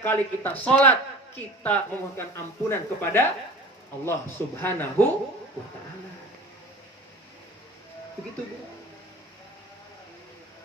setiap kali kita sholat, kita memohonkan ampunan kepada Allah Subhanahu wa ta'ala. Begitu, Bu.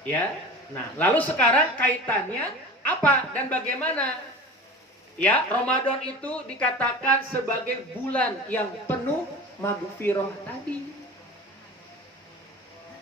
Ya. Nah, lalu sekarang kaitannya apa dan bagaimana? Ya, Ramadan itu dikatakan sebagai bulan yang penuh maghfirah tadi.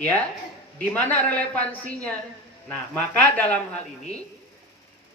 Ya, di mana relevansinya? Nah, maka dalam hal ini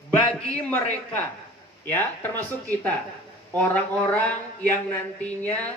bagi mereka, ya, termasuk kita, orang-orang yang nantinya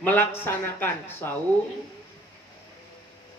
melaksanakan saum,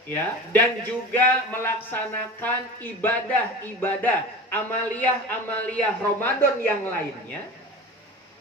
ya, dan juga melaksanakan ibadah-ibadah, amaliyah-amaliyah Ramadan yang lainnya.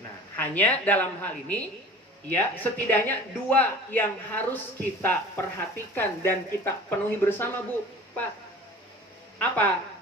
Nah, hanya dalam hal ini, ya, setidaknya dua yang harus kita perhatikan dan kita penuhi bersama, Bu, Pak. Apa?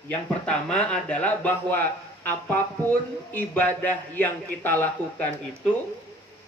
Yang pertama adalah bahwa apapun ibadah yang kita lakukan itu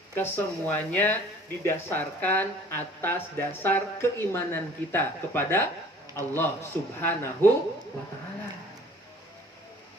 kesemuanya didasarkan atas dasar keimanan kita kepada Allah Subhanahu wa ta'ala.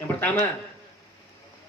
Yang pertama.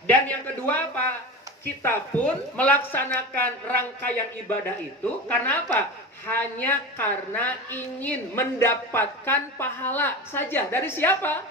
Dan yang kedua apa? Kita pun melaksanakan rangkaian ibadah itu karena apa? Hanya karena ingin mendapatkan pahala saja. Dari siapa?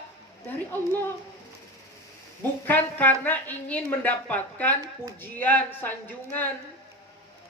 Dari Allah. Bukan karena ingin mendapatkan pujian, sanjungan,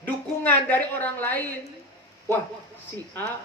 dukungan dari orang lain. Wah, si A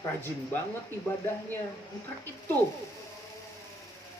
rajin banget ibadahnya. Bukan itu,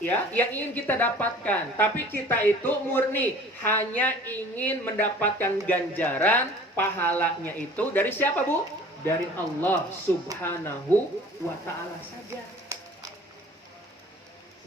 ya, yang ingin kita dapatkan. Tapi kita itu murni hanya ingin mendapatkan ganjaran pahalanya itu dari siapa, Bu? Dari Allah Subhanahu wa ta'ala saja.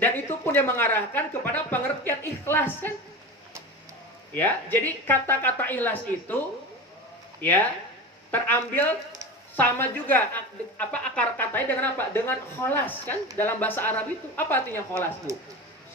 Dan itu pun yang mengarahkan kepada pengertian ikhlas, kan? Ya, jadi kata-kata ikhlas itu, ya, terambil sama juga akar katanya dengan apa? Dengan kholas, kan? Dalam bahasa Arab itu apa artinya kholas, Bu?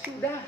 Sudah.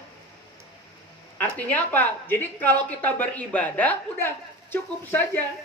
Artinya apa? Jadi kalau kita beribadah udah cukup saja.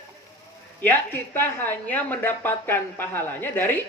Ya, kita hanya mendapatkan pahalanya dari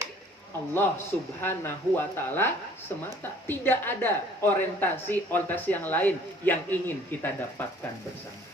Allah Subhanahu wa ta'ala semata. Tidak ada orientasi yang lain yang ingin kita dapatkan bersama.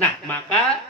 Nah, maka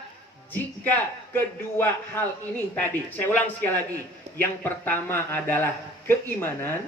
jika kedua hal ini tadi, saya ulang sekali lagi. Yang pertama adalah keimanan,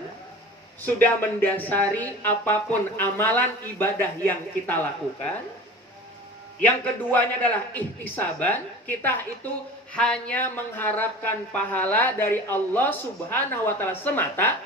sudah mendasari apapun amalan ibadah yang kita lakukan. Yang keduanya adalah ihtisaban, kita itu hanya mengharapkan pahala dari Allah Subhanahu wa ta'ala semata.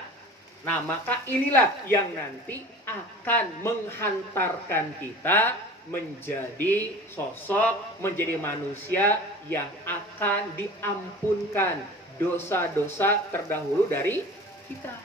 Nah, maka inilah yang nanti akan menghantarkan kita menjadi sosok, menjadi manusia yang akan diampunkan dosa-dosa terdahulu dari kita.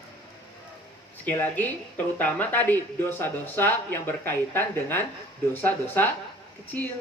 Sekali lagi, terutama tadi dosa-dosa yang berkaitan dengan dosa-dosa kecil.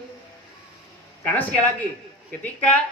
Karena sekali lagi, ketika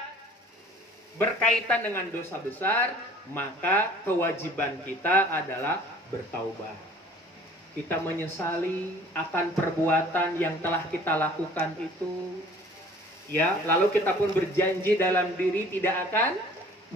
berkaitan dengan dosa besar, maka kewajiban kita adalah bertaubat. Kita menyesali akan perbuatan yang telah kita lakukan itu. Ya, lalu kita pun berjanji dalam diri tidak akan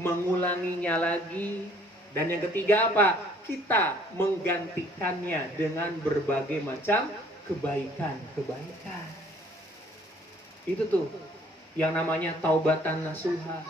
mengulanginya lagi. Dan yang ketiga apa? Kita menggantikannya dengan berbagai macam kebaikan-kebaikan. Itu tuh yang namanya taubatan nasuha.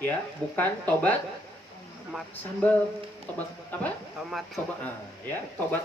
Ya, bukan tobat sambal, tobat apa? Tobat. Ya, tobat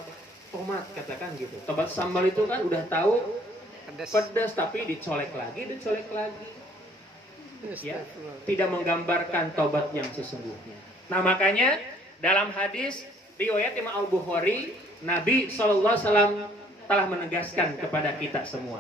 tomat katakan gitu. Tobat sambal itu kan udah tahu pedas tapi dicolek lagi. Ya, tidak menggambarkan tobat yang sesungguhnya. Nah, makanya dalam hadis riwayat Imam Al-Bukhari, Nabi SAW telah menegaskan kepada kita semua.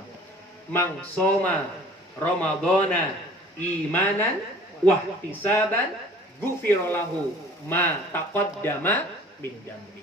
Man soma Ramadana imanan wahtisaban ghufira lahu ma taqaddama min dzambi.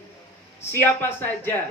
Siapa saja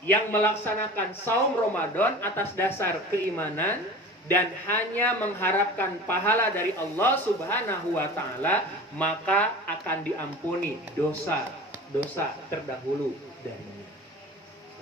yang melaksanakan saum Ramadan atas dasar keimanan dan hanya mengharapkan pahala dari Allah Subhanahu wa ta'ala, maka akan diampuni dosa-dosa terdahulu darinya.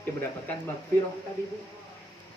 Dia mendapatkan maghfirah tadi, Bu.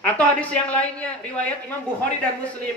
Atau hadis yang lainnya riwayat Imam Bukhari dan Muslim,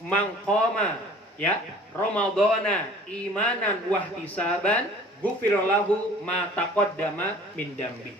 mangqoma ya Ramadhana imanan wahtisaban ghufira lahu ma taqaddama min dambi.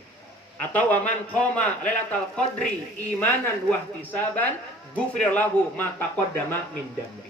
Atau waman qoma lailatal qadri imanan wa ihtisaban ghufira lahu ma taqaddama min dambi.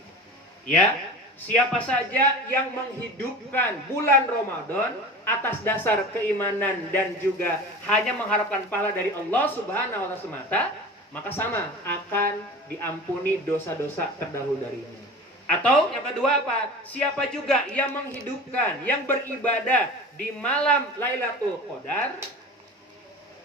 Ya, siapa saja yang menghidupkan bulan Ramadan atas dasar keimanan dan juga hanya mengharapkan pahala dari Allah Subhanahu wa taala semata, maka sama akan diampuni dosa-dosa terdahulu darinya. Atau yang kedua apa? Siapa juga yang menghidupkan, yang beribadah di malam Lailatul Qadar,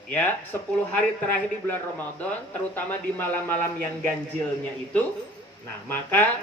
ya 10 hari terakhir di bulan Ramadan, terutama di malam-malam yang ganjilnya itu, nah maka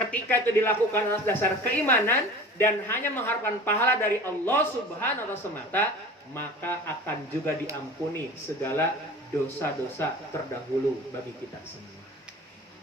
ketika itu dilakukan atas dasar keimanan dan hanya mengharapkan pahala dari Allah Subhanahu wa taala semata, maka akan juga diampuni segala dosa-dosa terdahulu bagi kita semua.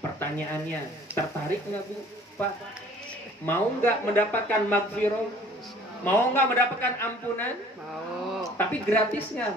Pertanyaannya, tertarik nggak Bu? Pak, mau nggak mendapatkan magfirah? Mau nggak mendapatkan ampunan? Mau. Tapi gratis nggak?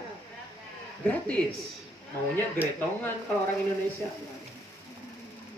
Gratis. Maunya gretongan kalau orang Indonesia.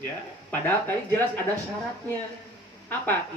Ya, padahal tadi jelas ada syaratnya. Apa?